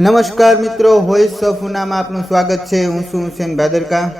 નમસ્કાર મિત્રો, voice of ઉનામાં આપનું સ્વાગત છે। હું છું હુસેન ભાદરકા।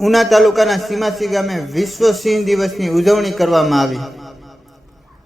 ઉના તાલુકાના સીમાસી ગામે વિશ્વ સિંહ દિવસની ઉજવણી કરવામાં આવી।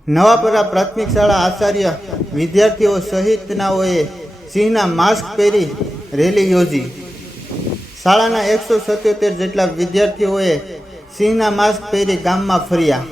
નવાપરા પ્રાથમિક શાળા આચાર્ય વિદ્યાર્થીઓ સહિતનાઓએ સિંહના માસ્ક પહેરી રેલી યોજી। શાળાના 177 જેટલા વિદ્યાર્થીઓએ સિંહના માસ્ક પહેરી ગામમાં ફર્યા।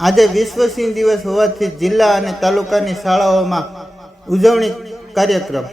આજે વિશ્વ સિંહ દિવસ હોવાથી જિલ્લા અને તાલુકાની શાળાઓમાં ઉજવણી કાર્યક્રમ।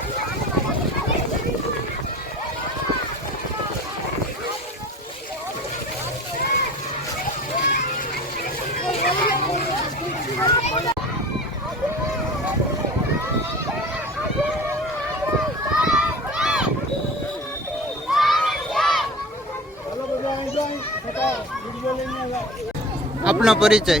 अपना परिचय?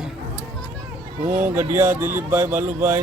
हूँ गढ़िया दिलीपभाई बालूभाई,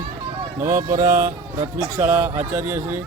नवापरा प्राथमिक शाला आचार्य श्री।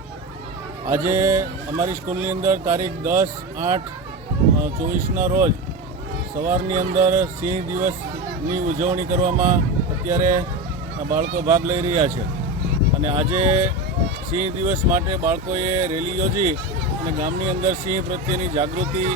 आज अमरी स्कूलनी अंदर तारीख 10/8/24 रोज सवारनी अंदर सिंह दिवसनी उजवणी करवामां अत्यारे बाळको भाग लई रह्या छे। अने आजे सिंह दिवस माटे बाळकोए रेली योजी अने गामनी अंदर सिंह प्रत्येनी जागृति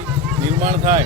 निर्माण थाय,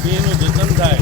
सिंहनुं जतन थाय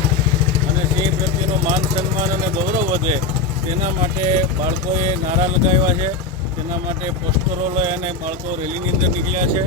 અને સિંહ પ્રત્યેનો માન સન્માન અને ગૌરવ વધે તેના માટે બાળકોએ નારા લગાવ્યા છે। તેના માટે પોસ્ટરો લઈ અને બાળકો રેલીની અંદર નીકળ્યા છે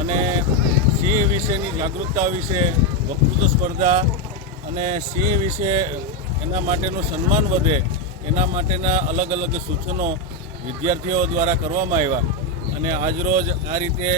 અને સિંહ વિશેની જાગૃતતા વિશે વક્તૃત્વ સ્પર્ધા અને સિંહ વિશે એના માટેનું સન્માન વધે એના માટેના અલગ અલગ સૂચનો વિદ્યાર્થીઓ દ્વારા કરવામાં આવ્યા। અને આજરોજ આ રીતે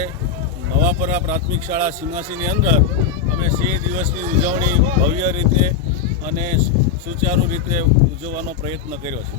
નવાપરા પ્રાથમિક શાળા સીમાસીની અંદર અમે સિંહ દિવસની ઉજવણી ભવ્ય રીતે અને સુચારુ રીતે ઉજવવાનો પ્રયત્ન કર્યો છે।